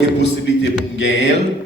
des possibilités pour gagner.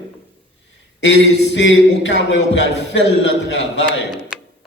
Et c'est au cas où on va faire le travail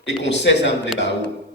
et qu'on sait ça me plaît pas où.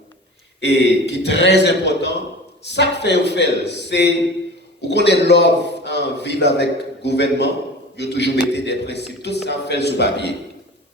Et qui est très important, ça que fait au fait, c'est qu'on est l'offre en vivre avec le gouvernement, il a toujours mis des principes, tout ça fait sur papier.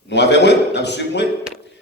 Nous avons dans ce point,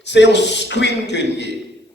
c'est un screen que lié.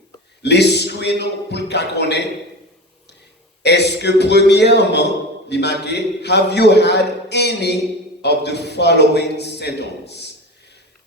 Les screens pour le cas qu'on est, est-ce que premièrement, il marqué, have you had any of the following symptoms?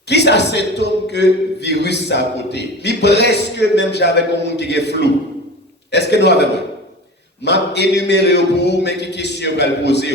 Qui ça symptôme que virus ça a côté? Il presque même j'avais comme un qui est flou. Est-ce que nous avons? M'a énuméré pour vous, mais qui question va le poser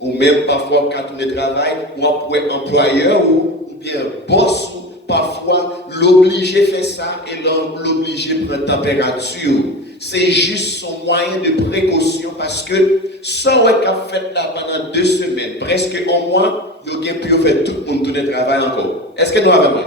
ou même parfois quand on est travail ou après employeur ou bien boss ou parfois l'obligé fait ça et l'obligé prend température. C'est juste son moyen de précaution parce que ça on a fait là pendant 2 semaines, presque un mois, il y a pu faire tout le monde tourner travail encore. Est-ce que nous avons?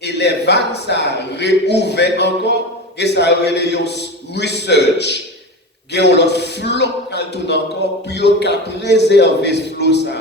Et les vannes ça a réouvert encore et ça a relé research. Il y a un flot qui tourne encore pour préserver ce flot ça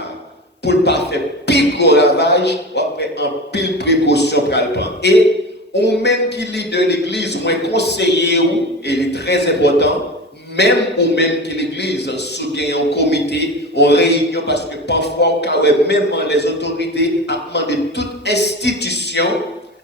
pour ne pas faire pire gros ravage ou après en pile précaution pour le prendre. Et ou même qui lit de l'église, moins conseiller ou, et il est très important, même ou même qui l'église soutient un comité, en réunion, parce que parfois, même les autorités a demandé toute institution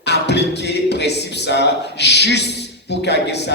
appliquer principe ça, juste pour qu'il ça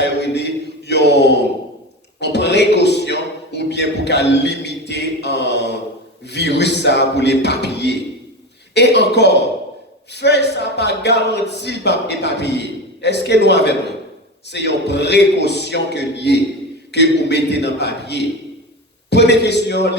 en précaution ou bien pour qu'elle limiter un virus ça pour les papiers. Et encore, faire ça pas garantir les papiers. Est-ce que nous avons? C'est une précaution que vous mettez dans le papier. Première question,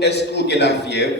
est-ce que vous avez la fièvre?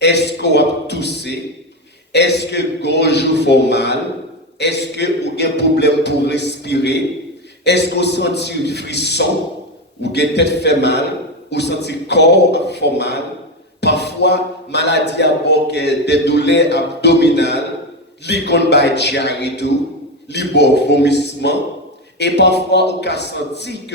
Est-ce que vous avez toussé? Est-ce que vous avez mal? Est-ce que vous avez un problème pour respirer? Est-ce que vous sentez un frisson? Ou avez tête fait mal? Ou sentez corps fait mal? Parfois, maladie à bord, des douleurs abdominales, les diarrhée tout, les vomissement, et parfois, on a senti que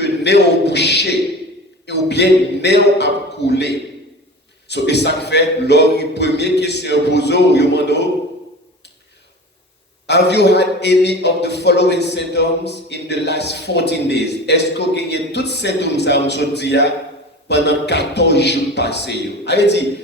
le nez a bouché, ou bien le nez a coulé. So, et ça fait, lors de la première question posée, on demande, have you had any of the following symptoms in the last 14 days? Est-ce que vous avez tous ces symptômes à aujourd'hui pendant 14 jours passés? Elle dit,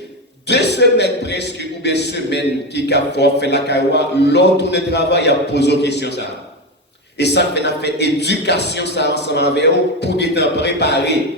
2 semaines presque, ou bien semaines qui a fait la carrière, l'autre de travail a posé une question ça. Et ça fait une éducation ça ensemble avec vous pour être préparé.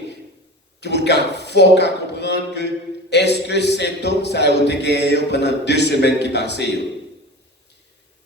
Pour qu'il faut comprendre que est-ce que ces symptômes ça a été gagné pendant 2 semaines qui passaient.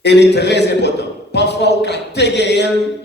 Il est très important. Parfois, quand tu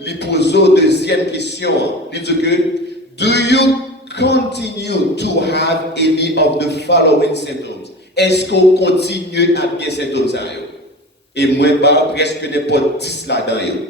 il pose une deuxième question. Il dit que, do you continue to have any of the following symptoms? Est-ce qu'on continue à bien ces symptômes? Et moi, presque n'importe 10 là-dedans.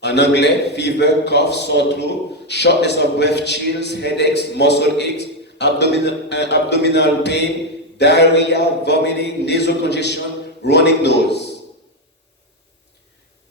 En anglais, fever, cough, sore throat, shortness of breath, chills, headaches, muscle aches, abdominal pain, diarrhea, vomiting, nasal congestion, running nose.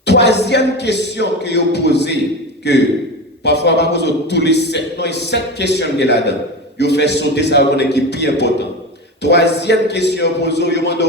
Troisième question que vous posez, que parfois vous posez tous les 7, non, 7 questions qui sont là-dedans. Vous faites sauter ça qui est plus important. Troisième question que vous posez, vous demandez,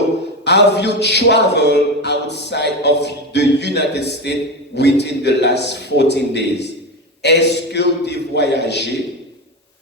have you traveled outside of the United States within the last 14 days? Est-ce que vous avez voyagé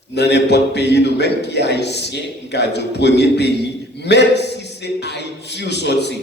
dans n'importe pays, nous-mêmes qui est haïtien, qui est le premier pays, même si c'est Haïti ou sorti?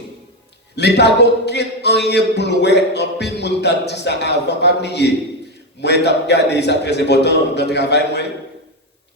Les pas rien pour louer en pile moun t'a dit ça avant pas oublier. Moi t'as regardé ça très important dans le travail moi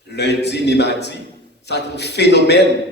lundi ni mardi, ça un phénomène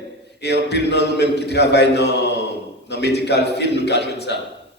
et en pile dans nous même qui travaillent dans medical field nous cachons ça.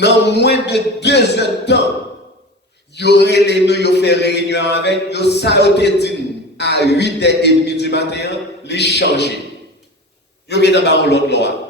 Dans moins de 2 heures de temps, y aurait les nous yo fait réunion avec yo ça te dit à 8h30 du matin, les changer. Yo get dans l'autre loi.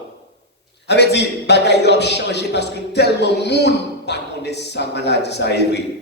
Avait dit, bagaille a changé parce que tellement de monde pas connaît sa maladie, ça est vrai.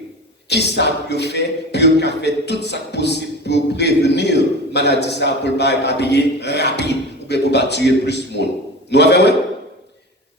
Qui ça peut faire, puis on fait tout ça possible pour prévenir la maladie, ça pour ne pas payer rapide, ou bien pour ne pas tuer plus de monde. Nous avons, oui?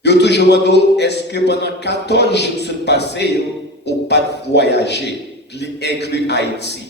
Yo toujours demandé, est-ce que pendant 14 jours passés, on pas voyager, qui inclut Haïti?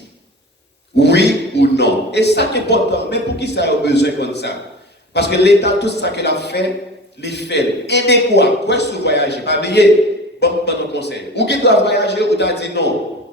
Oui ou non. Et ça qui est important. Mais pour qui ça a besoin comme ça? Parce que l'État, tout ça qu'il a fait, il fait. Et de quoi? Quoi est-ce que vous voyagez? Pas oublier, bon conseil. Ou qui doit voyager, ou doit dire non.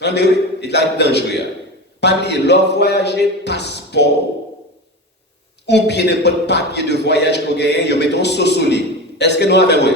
Entendez? Il a dangereux. Pas oublier, leur voyager, passeport, ou bien n'importe papier de voyage qu'on gagne, ils mettent un sous-solide. Est-ce que nous avons oui?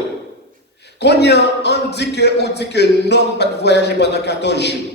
Quand on dit que non, pas de voyager pendant 14 jours.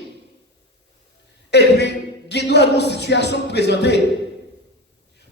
Et puis, il doit avoir une situation présentée.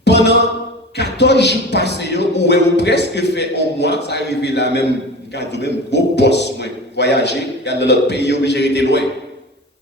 Pendant 14 jours passés, ou presque fait un mois, ça arrive là même, même gros boss, voyager, dans l'autre pays, obligé de loin.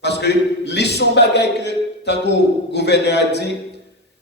Parce que les sont bagailles que, tant que le gouverneur a dit,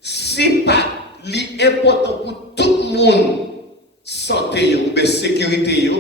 c'est pas important pour tout le monde, santé ou bien sécurité,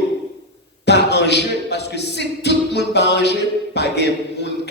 pas en jeu, parce que si tout le monde pas en jeu, pas de monde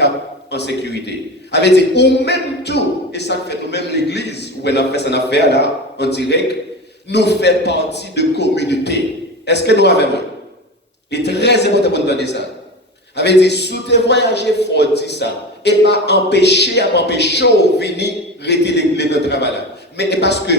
en sécurité. Avait dit, ou même tout, et ça fait nous même l'église, où on a fait cette affaire là, en direct, nous fait partie de communauté. Est-ce que nous avons? Il est très important pour nous donner ça. Avait dit, sous tes voyager, il faut dire ça. Et pas empêcher de venir rester l'église de travail là. Mais parce que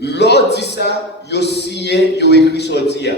l'ordre dit ça, il a signé, il a écrit sur dia.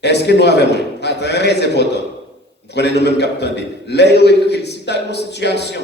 Est-ce que nous avons? C'est très important. Vous connaissez nous-mêmes capteurs. Là, il a écrit, si tu as une situation,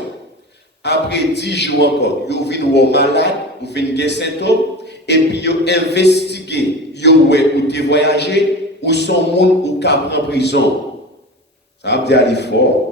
après 10 jours encore, vous venez malade, vous venez des symptômes, et puis vous investiguez, vous avez voyagé, ou son monde ou cap en prison. Ça va dire aller fort.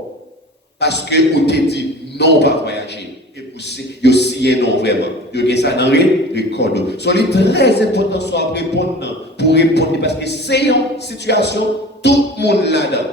Parce que vous avez dit non, pas voyager. Et vous aussi non vraiment. Vous avez ça dans le code. C'est très important soit répondre pour répondre. Parce que c'est une situation, tout le monde là-dedans.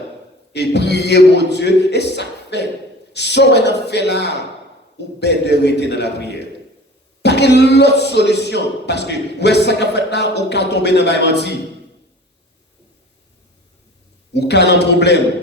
Et prier mon Dieu, et ça fait. Ce qu'on a fait là, ou bien de rester dans la prière. Pas que l'autre solution, parce que où est-ce qu'a fait là, ou qu'à tomber dans la menti, ou qu'à un problème.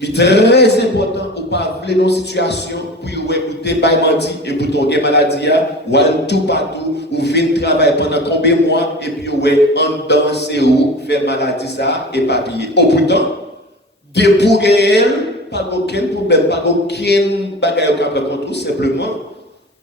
Il est très important ou pas vouloir dans une situation pour écouter par menti et pour tomber maladie, ou aller tout partout, ou venir travailler pendant combien de mois, et puis en danser ou faire maladie ça et pas payer. Au pourtant, dépouiller elle, pas aucun problème, pas aucun bagage contre tout simplement,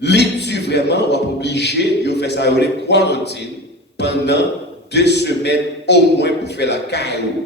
l'es-tu vraiment obligé de faire ça en quarantaine pendant 2 semaines au moins pour faire la caille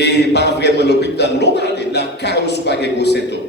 et pas vraiment l'hôpital non la caille sur pas de symptômes.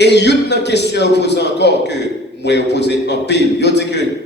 Et une question posée encore que moi posé en pile, il dit que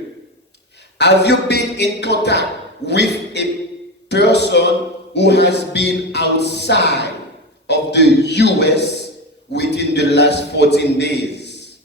have you been in contact with a person who has been outside of the US within the last 14 days?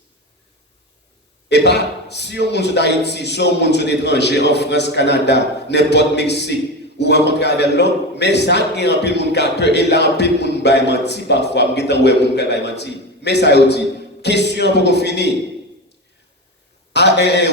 Et bien, si on est d'Haïti, si on est d'étranger, en France, Canada, n'importe Mexique, ou rencontrer avec l'homme, mais ça, il y a un peu de monde qui a peur, et là, un peu de monde qui a menti parfois, il y a un peu de monde qui a menti. Mais ça, il dit, question pour finir.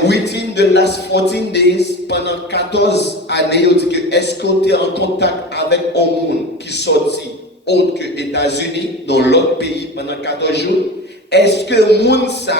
Within the last 14 days, pendant 14 années, il dit que est-ce que tu es en contact avec un monde qui sortit autre que les États-Unis, dans l'autre pays, pendant 14 jours? Est-ce que le monde ça,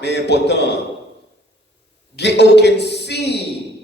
mais important, il n'y a aucun signe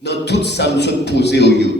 dans tout ça, nous sommes posés au lieu.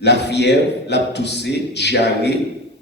La fièvre, la toussée, diarrhée.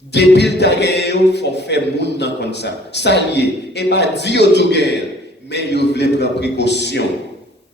Depuis le temps, il faut faire monde dans comme ça. Ça lié. Et pas dire tout bien, mais il faut prendre précaution.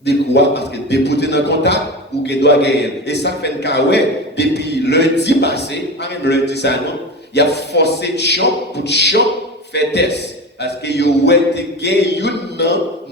De quoi? Parce que député dans le contact, ou qu'il doit gagner. Et ça fait un cas, ouais, depuis lundi passé, pas même lundi ça non, il a forcé choc pour choc faire test. Parce que il y a un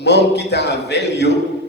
membre qui t'a avec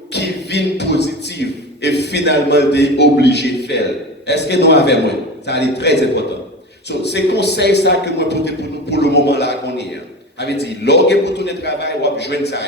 qui vient positif et finalement il est obligé de faire. Est-ce que nous avons moins? Ça est très important. So, c'est conseil ça que moi pour nous pour le moment là qu'on est. Avait dit, lorsque pour tourner le travail, on va joindre ça.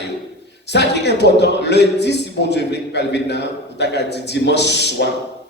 Ça qui est important, lundi si bon Dieu veut, pour venir ou t'as dit dimanche soir,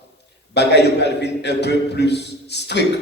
bagaille va venir un peu plus strict.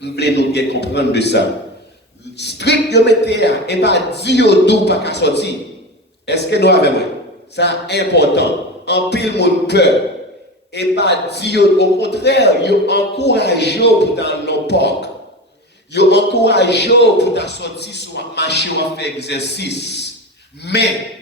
Nous voulons bien comprendre de ça. Strict yo mettez et pas dire d'où pas qu'à sortir. Est-ce que nous avons ça important? En pile mon peur et pas dire au contraire, yo encourage pour dans l'emporte. Yo encourage pour ta sortie sur marcher ou faire exercice. Mais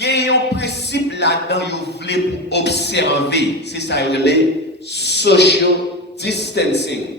il y a un principe là-dedans yo voulez pour observer, c'est ça le social distancing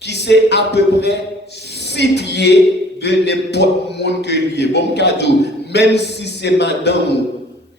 qui c'est à peu près 6 pieds de n'importe monde que lié. Bon cadeau, même si c'est madame,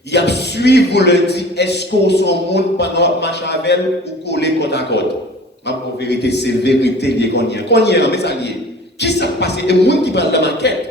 il y a suivre lundi, est-ce qu'on son monde pendant marche avec elle ou coller côte à côte? En vérité, c'est vérité lié qu'on y a. Qu'on y a, mais ça lié. Qui ça passe? Et monde qui parle de la maquette.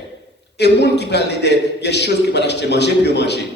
Et monde qui parle des choses qui va acheter manger puis manger.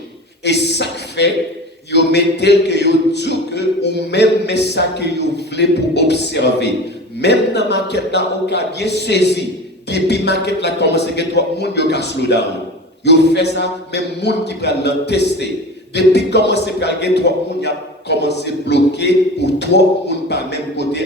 Et ça fait, yo mettez que yo dit que ou même mais ça que yo voulez pour observer. Même dans la maquette là, on a bien saisi. Depuis la maquette là commence que trois monde yo casse slow down. Yo fait ça, même monde qui prend le tester. Depuis commencer par gagner trois monde, il a commencé à bloquer pour trois monde par même côté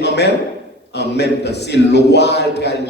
en même temps. C'est loi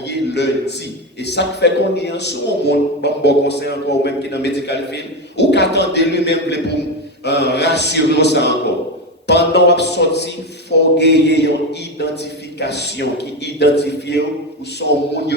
lié lundi. Et ça fait qu'on est en ce monde, bon conseil encore, même qui est dans le medical field, ou qu'attendez lui-même pour rassurer ça encore. Pendant la sortie, il faut gagner une identification qui identifie où son monde,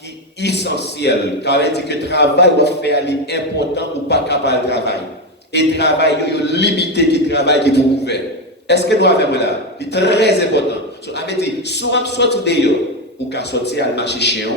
qui est essentiel. Car il dit que le travail doit faire important ou pas capable de travail. Et le travail, il y a une limité qui travail qui vous faire. Est-ce que nous avons là? C'est très important. So, avait dit, soit sortir d'ailleurs, ou qu'à sortir à marcher chien,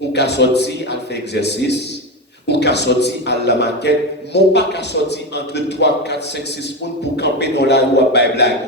ou qu'à sortir à faire exercice, ou qu'à sortir à la maquette, mon pas qu'à sortir entre 3, 4, 5, 6 points pour camper dans la loi by blague.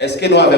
Est-ce que nous avons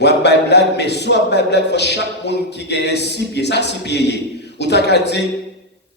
ou à by blague, mais soit by blague, il faut chaque monde qui gagne 6 pieds, ça 6 pieds. Ou t'as qu'à dire,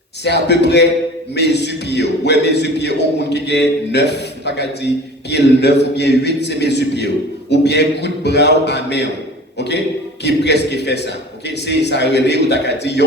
c'est à peu près mes pieds. Ou mes pieds, au monde qui gagne 9, t'as qu'à dire, pied 9 ou bien 8, c'est mes pieds. Ou bien coup de bras à main. Ok? Qui presque fait ça. Ok? C'est ça relève ou t'as qu'à dire,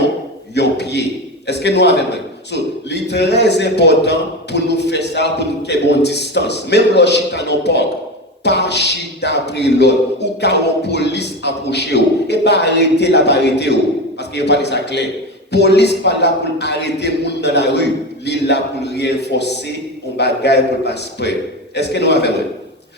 yon pied. Est-ce que nous avons so, c'est très important pour nous faire ça, pour nous faire bonne distance. Même le chita non pas chita après l'autre, ou quand la police approche, et pas arrêter la arrêter, parce qu'il n'y a pas de ça clair. Police pas là pour arrêter les gens dans la rue, il est là pour renforcer un bagage pour passer près. Est-ce que nous avons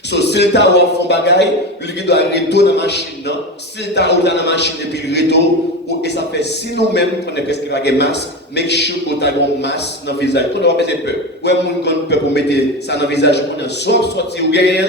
so, si le temps où on fait un bagage, il doit retourner dans la machine. Si le temps où dans la machine et puis le retour, et ça fait si nous-mêmes, on est presque avec masse, make sure qu'on a une masse dans le visage. On doit faire peur. Ouais, mon qu'on peut pour mettre ça dans le visage, on a soit sortir ou gagner,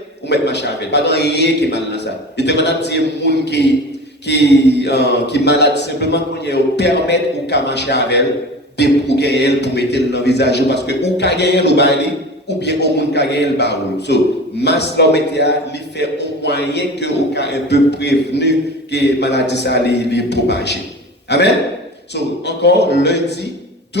ou mettre machin avec. Pas dans rien qui est mal dans ça. Il demande à dire gens qui est malade simplement qu'on y permettre ou qu'à marcher avec pour gagner pour mettre dans le visage parce que ou qu'à gagner ou bailler ou bien au monde qu'à gagner le baoul. So, masse là il fait au moyen que au cas un peu prévenu que maladie ça les propager. Amen. So, encore lundi, tout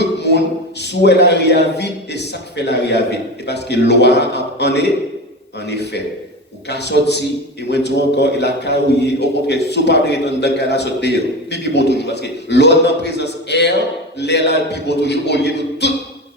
le monde souhaite la réavide et ça fait la réavide. Et parce que loi en est en effet. Ou qu'à sortir, et moi je encore, il a caouillé, au contraire, si vous parlez dans le cas de sortir, il est bon toujours. Parce que l'ordre en présence air, l'air là, il est bon toujours. Au lieu de tout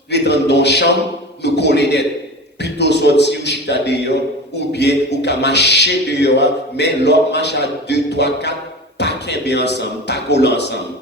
rester dans la chambre, nous coller net. Plutôt sortir ou chita dehors, ou bien, ou qu'à marcher dehors, mais l'autre marche à 2, 3, 4, pas qu'un ensemble, pas coller ensemble.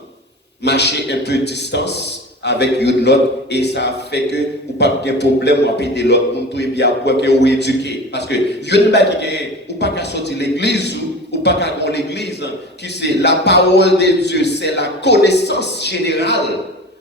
Marcher un peu de distance avec l'autre et ça fait que vous pas de problème ou appeler l'autre pour bien pour que vous éduquer parce que une bas qui ou pas qu'à sortir l'église ou pas qu'à dans l'église qui c'est la parole de Dieu, c'est la connaissance générale.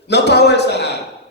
Dans parole ça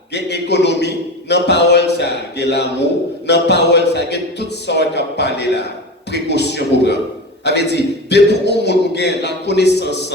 il y a économie, dans parole ça il y a l'amour, dans parole ça il y a tout ça qui a parlé là, précaution pour prendre. Avait dit depuis au monde gagne la connaissance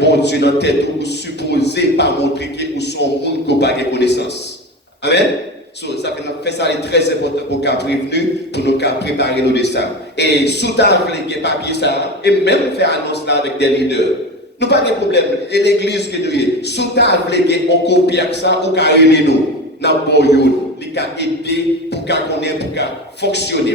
bon Dieu dans tête ou supposé pas montrer que ou son monde qui pas de connaissance. Amen. So, ça fait ça est très important pour nous prévenir, pour nous préparer nos destins. Et sous table les papiers ça et même faire annonce là avec des leaders. Nous pas de problème. Et l'église que nous sous table on copie ça ou carrément nous. N'a bon yo, les cas aider pour qu'on ait pour fonctionner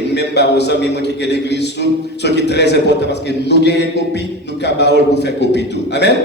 même pas aux amis moi qui est l'église tout, ce qui est très important parce que nous gagnons copie, nous ca parole pour faire copie tout. Amen.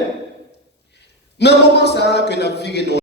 Dans le moment ça que nous viré